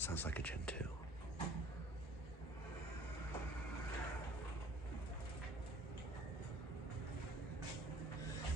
Sounds like a Gen 2.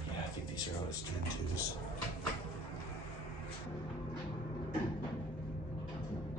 Yeah, I think these are Otis Gen 2s.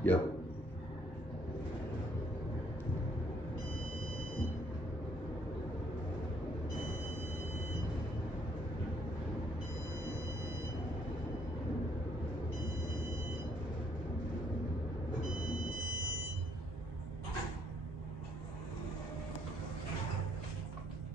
Yep.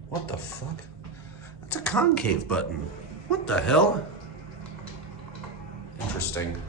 What the fuck? That's a concave button. What the hell? Interesting.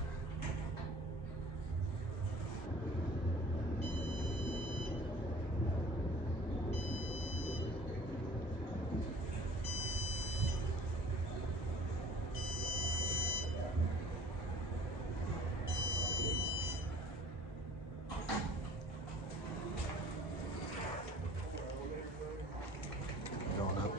Going up.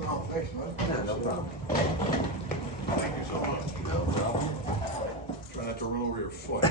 Oh, thanks, man. Yeah, no problem. Thank you so much. No problem. Try not to run over your foot.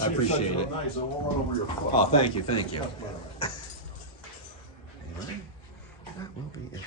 I appreciate it. Nice, I won't run over your foot. Oh, thank you, thank you. That's better. That will be it.